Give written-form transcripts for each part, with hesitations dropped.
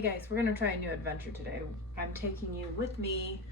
Hey guys, we're gonna try a new adventure today. I'm taking you with me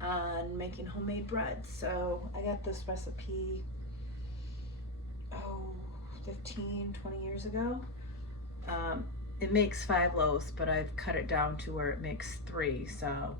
on making homemade bread. So I got this recipe, 15, 20 years ago. It makes 5 loaves, but I've cut it down to where it makes 3. So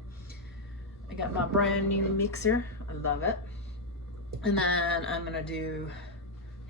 I got my brand new mixer. I love it. And then I'm gonna do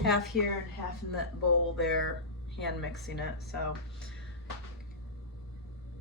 half here and half in that bowl there, hand mixing it. So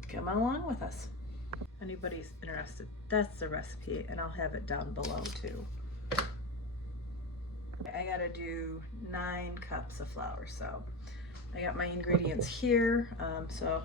come along with us. If anybody's interested, that's the recipe, and I'll have it down below too. I gotta do 9 cups of flour, so I got my ingredients here, so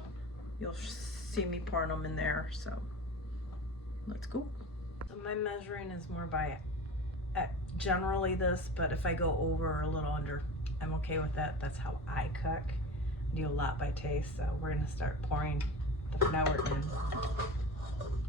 you'll see me pouring them in there, so let's go. So my measuring is more by generally this, but if I go over or a little under, I'm okay with that. That's how I cook. I do a lot by taste, so we're gonna start pouring the flour in,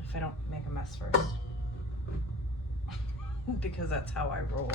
if I don't make a mess first, because that's how I roll.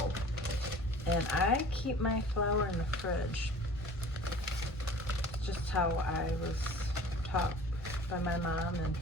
And I keep my flour in the fridge. It's just how I was taught by my mom, and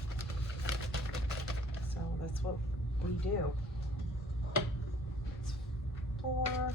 so that's what we do. It's 4.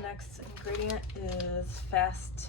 Next ingredient is fast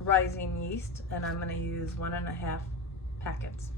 rising yeast, and I'm going to use 1.5 packets.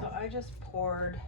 So I just poured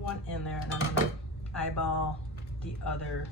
1 in there, and I'm going to eyeball the other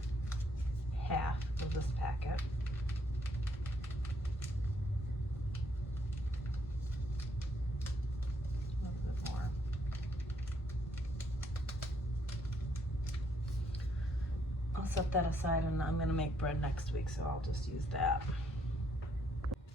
half of this packet. A little bit more. I'll set that aside, and I'm going to make bread next week, so I'll just use that.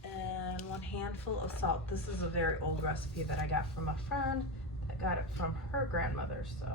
And 1 handful of salt. This is a very old recipe that I got from a friend that got it from her grandmother, so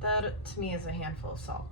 that to me is a handful of salt.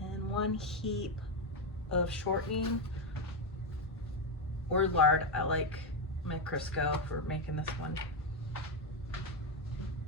And 1 heap of shortening or lard. I like my Crisco for making this one.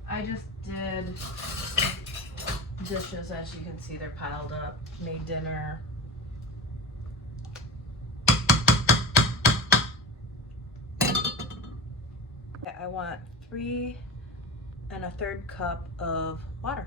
I just did dishes, as you can see, they're piled up. Made dinner. I want 3 1/3 cup of water,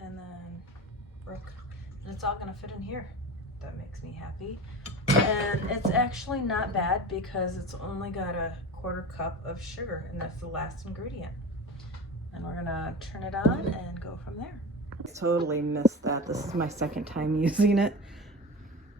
and then and it's all gonna fit in here. That makes me happy. And it's actually not bad because it's only got 1/4 cup of sugar, and that's the last ingredient. And we're gonna turn it on and go from there. Totally missed that. This is my 2nd time using it.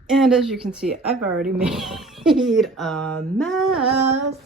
And as you can see, I've already made a mess.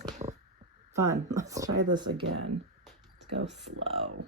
Fun. Let's try this again. Let's go slow.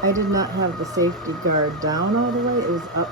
I did not have the safety guard down all the way. It was up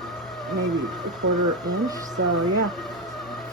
maybe 1/4 inch. So yeah,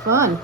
fun.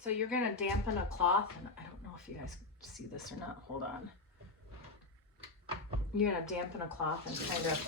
So you're gonna dampen a cloth, and I don't know if you guys see this or not. Hold on. You're gonna dampen a cloth and kind of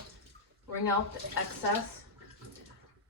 wring out the excess.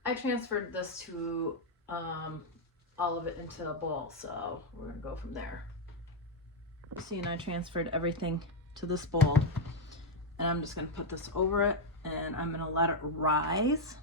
I transferred this to all of it into a bowl, so we're gonna go from there. See, and I transferred everything to this bowl, and I'm just gonna put this over it, and I'm gonna let it rise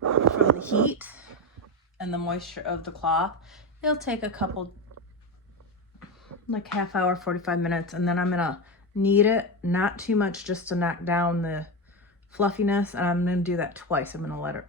from the heat and the moisture of the cloth. It'll take a couple, like half hour, 45 minutes, and then I'm gonna knead it, not too much, just to knock down the fluffiness, and I'm gonna do that twice. I'm gonna let it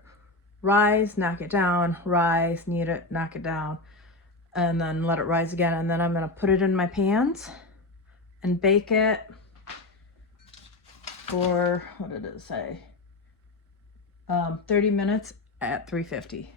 rise, knock it down, rise, knead it, knock it down, and then let it rise again, and then I'm gonna put it in my pans and bake it for, what did it say, 30 minutes at 350.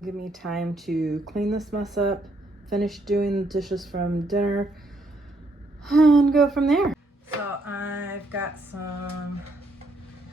Give me time to clean this mess up, finish doing the dishes from dinner, and go from there. So I've got some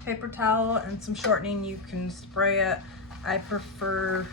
paper towel and some shortening. You can spray it. I prefer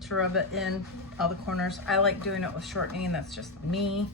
to rub it in all the corners. I like doing it with shortening. That's just me.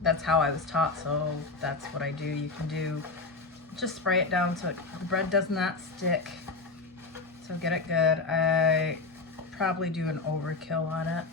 That's how I was taught, so that's what I do. You can do just spray it down so the bread does not stick. So get it good. I probably do an overkill on it.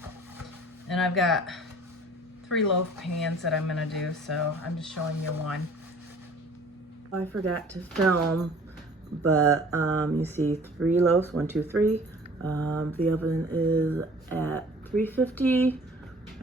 And I've got 3 loaf pans that I'm gonna do, so I'm just showing you one. I forgot to film, but you see 3 loaves, 1, 2, 3. The oven is at 350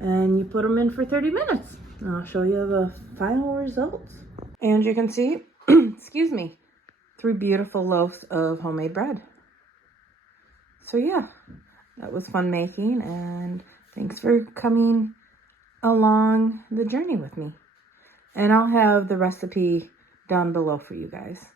and you put them in for 30 minutes. And I'll show you the final results. And you can see, excuse me, 3 beautiful loaves of homemade bread. So yeah, that was fun making, and thanks for coming along the journey with me. And I'll have the recipe down below for you guys.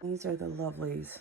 These are the lovelies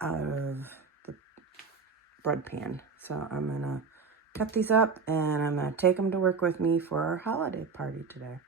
out of the bread pan. So I'm gonna cut these up and I'm gonna take them to work with me for our holiday party today.